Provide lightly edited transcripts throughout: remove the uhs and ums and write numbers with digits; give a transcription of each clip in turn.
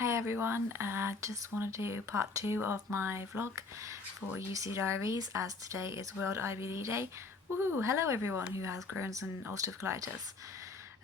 Hi everyone, just want to do part 2 of my vlog for UC Diaries, as today is World IBD Day. Woohoo! Hello everyone who has Crohn's and ulcerative colitis.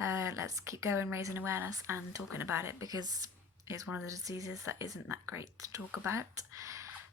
Let's keep going, raising awareness and talking about it, because it's one of the diseases that isn't that great to talk about.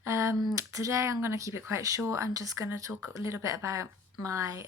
Today I'm going to keep it quite short. I'm just going to talk a little bit about my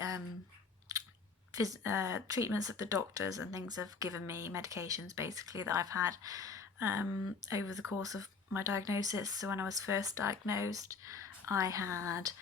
treatments that the doctors and things have given me, medications basically that I've had over the course of my diagnosis. So when I was first diagnosed, I had,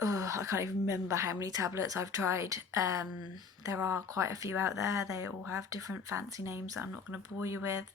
I can't even remember how many tablets I've tried. There are quite a few out there. They all have different fancy names that I'm not going to bore you with.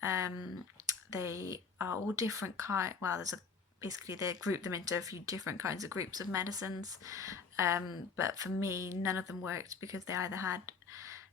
They are all different basically they group them into a few different kinds of groups of medicines. But for me, none of them worked because they either had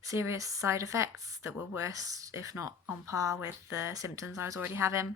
serious side effects that were worse, if not on par with the symptoms I was already having,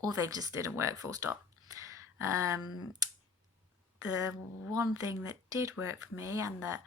or they just didn't work, full stop. The one thing that did work for me and that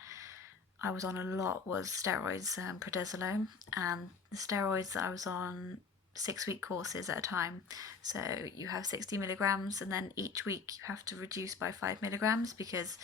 I was on a lot was steroids, prednisolone, and the steroids that I was on 6-week courses at a time. So you have 60 milligrams, and then each week you have to reduce by 5 milligrams, because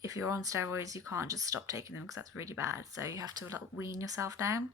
if you're on steroids, you can't just stop taking them because that's really bad. So you have to wean yourself down.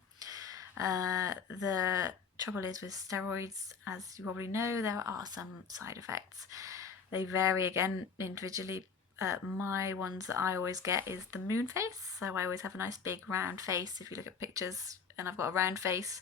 The trouble is with steroids, as you probably know, there are some side effects. They vary again individually. My ones that I always get is the moon face. So I always have a nice big round face. If you look at pictures and I've got a round face,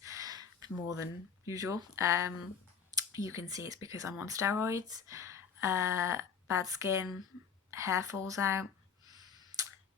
more than usual, you can see it's because I'm on steroids. Bad skin, hair falls out,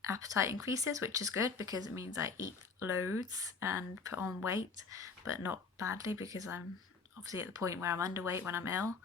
appetite increases, which is good because it means I eat loads and put on weight, but not badly, because I'm obviously at the point where I'm underweight when I'm ill.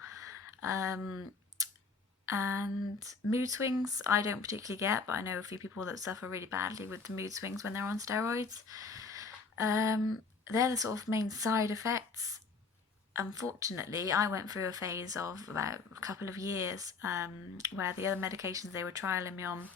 And mood swings I don't particularly get, but I know a few people that suffer really badly with the mood swings when they're on steroids. They're the sort of main side effects. Unfortunately, I went through a phase of about a couple of years where the other medications they were trialling me on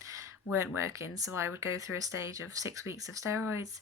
weren't working. So I would go through a stage of 6 weeks of steroids,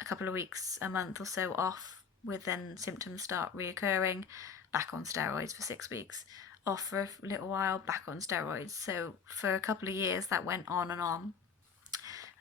a couple of weeks, a month or so off, with then symptoms start reoccurring, back on steroids for 6 weeks, off for a little while, back on steroids. So for a couple of years that went on.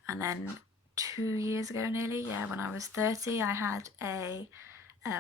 And then 2 years ago nearly, when I was 30, I had a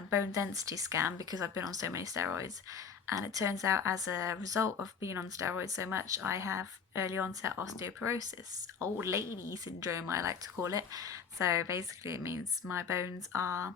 bone density scan because I've been on so many steroids, and it turns out as a result of being on steroids so much, I have early onset osteoporosis, old lady syndrome I like to call it. So basically it means my bones are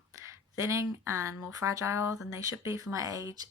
thinning and more fragile than they should be for my age.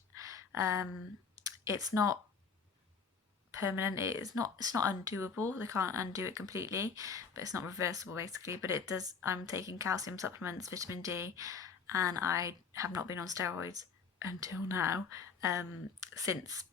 It's not permanent, it's not undoable, they can't undo it completely, but it's not reversible basically. But it does, I'm taking calcium supplements, vitamin D, and I have not been on steroids until now, since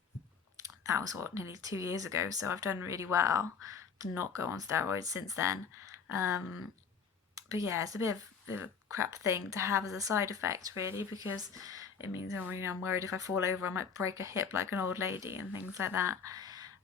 that was nearly 2 years ago. So I've done really well to not go on steroids since then. But yeah, it's a bit of a crap thing to have as a side effect, really, because it means I'm worried if I fall over I might break a hip like an old lady and things like that.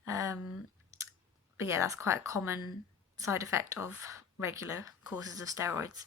But yeah, that's quite a common side effect of regular courses of steroids.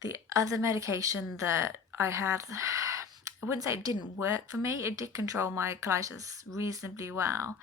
The other medication that I had, I wouldn't say it didn't work for me. It did control my colitis reasonably well,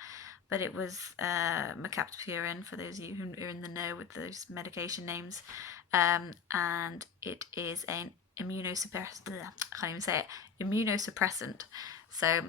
but it was mercaptopurine, for those of you who are in the know with those medication names, and it is an immunosuppressant. I can't even say it. Immunosuppressant. So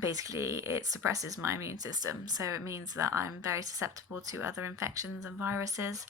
basically it suppresses my immune system, so it means that I'm very susceptible to other infections and viruses.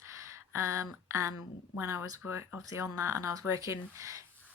And when I was obviously on that, and I was working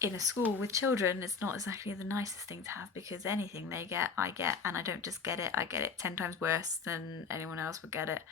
in a school with children, it's not exactly the nicest thing to have, because anything they get, I get, and I don't just get it, I get it 10 times worse than anyone else would get it.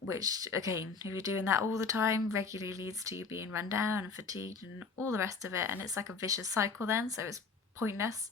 Which, again, if you're doing that all the time, regularly leads to you being run down and fatigued and all the rest of it, and it's like a vicious cycle then, so it's pointless.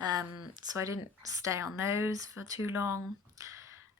So I didn't stay on those for too long.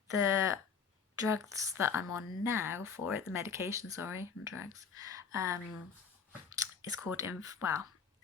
The drugs that I'm on now for it, the medication, sorry, not drugs, is called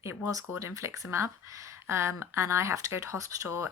it was called infliximab, and I have to go to hospital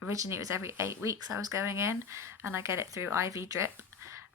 originally it was every 8 weeks I was going in, and I get it through IV drip,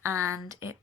and it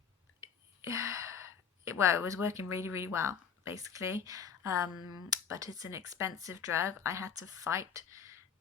was working really, really well. Basically, but it's an expensive drug. I had to fight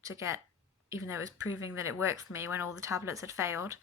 to get, even though it was proving that it worked for me when all the tablets had failed,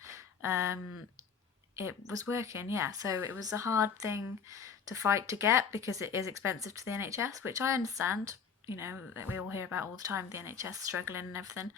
it was working, yeah. So it was a hard thing to fight to get because it is expensive to the NHS, which I understand. You know, that we all hear about all the time, the NHS struggling and everything.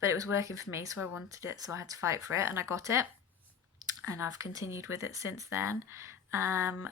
But it was working for me, so I wanted it, so I had to fight for it, and I got it. And I've continued with it since then. But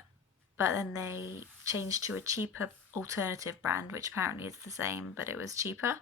then they changed to a cheaper alternative brand, which apparently is the same, but it was cheaper.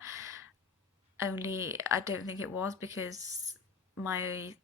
Only I don't think it was, because my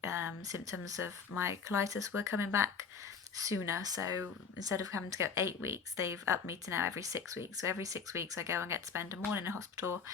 symptoms of my colitis were coming back sooner. So instead of having to go 8 weeks, they've upped me to now every 6 weeks. So every 6 weeks, I go and get to spend a morning in a hospital,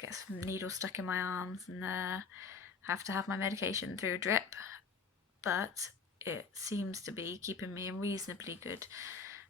get some needles stuck in my arms, and have to have my medication through a drip. But it seems to be keeping me in reasonably good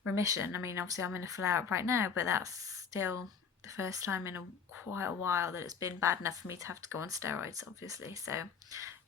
remission. I mean, obviously, I'm in a flare up right now, but that's still the first time in quite a while that it's been bad enough for me to have to go on steroids, obviously. So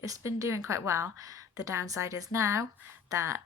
it's been doing quite well. The downside is now that,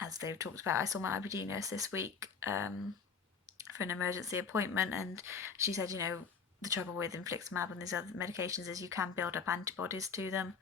as they've talked about, I saw my IBD nurse this week for an emergency appointment, and she said, you know, the trouble with infliximab and these other medications is you can build up antibodies to them.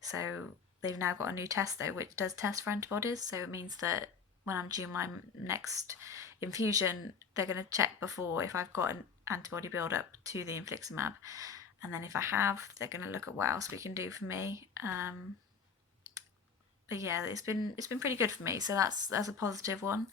So they've now got a new test though, which does test for antibodies. So it means that when I'm due my next infusion, they're going to check before if I've got an antibody build up to the infliximab, and then if I have, they're going to look at what else we can do for me. But yeah, it's been pretty good for me, so that's a positive one.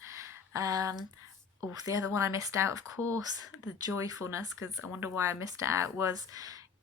Oh, the other one I missed out, of course, the joyfulness, because I wonder why I missed it out, was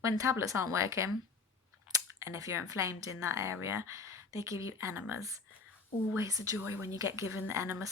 when tablets aren't working, and if you're inflamed in that area, they give you enemas. Always a joy when you get given the enema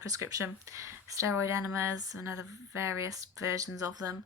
prescription. Steroid enemas and other various versions of them.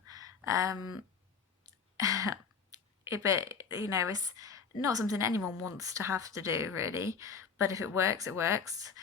But, you know, it's not something anyone wants to have to do, really. But if it works, it works.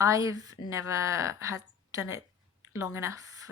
I've never had done it long enough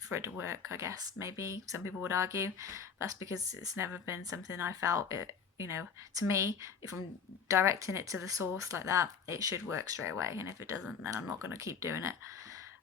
for it to work, I guess. Maybe some people would argue. That's because it's never been something I felt it, you know, to me, if I'm directing it to the source like that, it should work straight away. And if it doesn't, then I'm not going to keep doing it.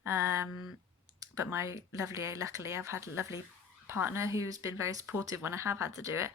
But luckily, I've had a lovely partner who's been very supportive when I have had to do it.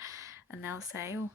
And they'll say, oh,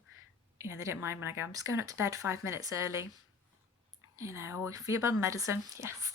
you know, they don't mind when I go, I'm just going up to bed 5 minutes early. You know, or for your bum medicine. Yes,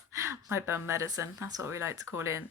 my bum medicine. That's what we like to call it.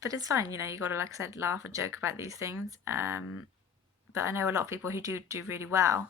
But it's fine, you know, you got to, like I said, laugh and joke about these things. But I know a lot of people who do really well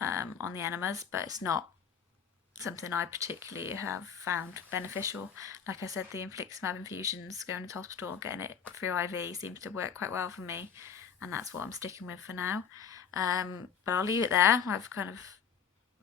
on the enemas, but it's not something I particularly have found beneficial. Like I said, the infliximab infusions, going into hospital, getting it through IV seems to work quite well for me, and that's what I'm sticking with for now. But I'll leave it there. I've kind of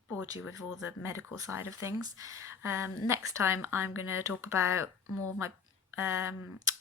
bored you with all the medical side of things. Next time I'm going to talk about more of my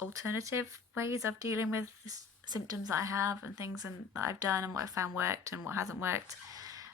alternative ways of dealing with symptoms that I have and things that I've done and what I've found worked and what hasn't worked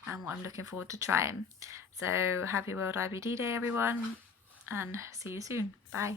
and what I'm looking forward to trying. So happy World IBD Day, everyone, and see you soon. Bye.